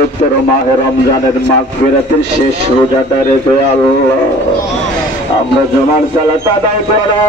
পবিত্র মাহে রমজানের মাগফিরাতের শেষ রোজাটা রেখে আল্লাহ আমরা জমার সালাত আদায় করে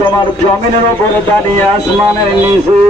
তোমার জমিনের উপরে দাঁড়িয়ে আসমানের নিচে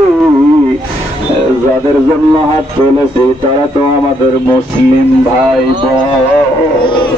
যাদের জন্য হাত তুলেছি তারা তো আমাদের মুসলিম ভাই বোন।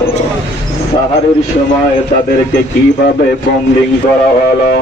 সাহারের সময় তাদেরকে কিভাবে বম্বিং করা হলো,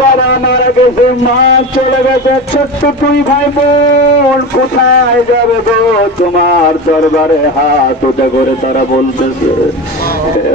বাবা মারা গেছে, মা চলে গেছে, ছোট্ট দুই ভাই বোন কোথায় যাবে গো? তোমার দরবারে হাত উঠে করে তারা বলতেছে,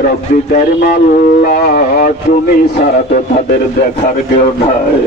রব্বি কারিম আল্লাহ তুমি ছাড়া তো তাদের দেখার কেউ নাই।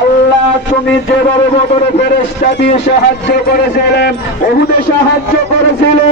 আল্লাহ তুমি যেভাবে বদরে ফেরেশতা দিয়ে সাহায্য করেছিলেন, উহুদে সাহায্য করেছিলে,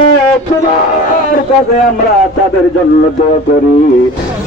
তোমার কাছে আমরা তাদের জন্য দোয়া করি,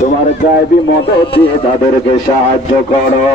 তোমার গায়েবী মদদ দিয়ে তাদেরকে সাহায্য করো।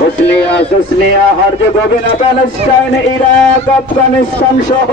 বসনিয়া, সুসনিয়া, হার্জেগোভিনা, প্যালেস্টাইন, ইরাক, আফগানিস্তান সহ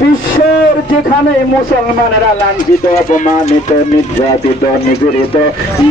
বিশ্বের যেখানে মুসলমানেরা লাঞ্ছিত, অপমানিত, নির্যাতিত, নিপীড়িত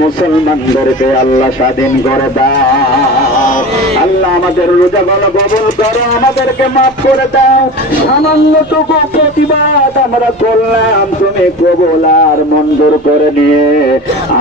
মুসলমানদেরকে আল্লাহ স্বাধীন করে দাও। আল্লাহ আমাদের রোজাগুলো কবুল করো, আমাদেরকে মাফ করে দাও। সামান্যটুকু প্রতিবাদ আমরা করলাম, তুমি কবুল আর মঞ্জুর করে নিয়ে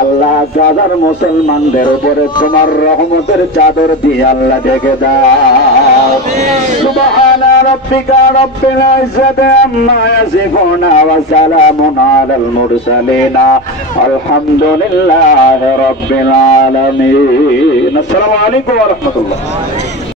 আল্লাহ গাজার মুসলমানদের উপরে তোমার রহমতের চাদর দিয়ে আল্লাহ ঢেকে দাও। সুবহানা রাব্বিকা রাব্বিল ইজ্জাতি আম্মা ইয়াসিফুন ওয়া সালামুন আলাল মুরসালিন আলহামদুলিল্লাহি রাব্বিল আলামিন। আসসালামু আলাইকুম ওয়া রাহমাতুল্লাহ।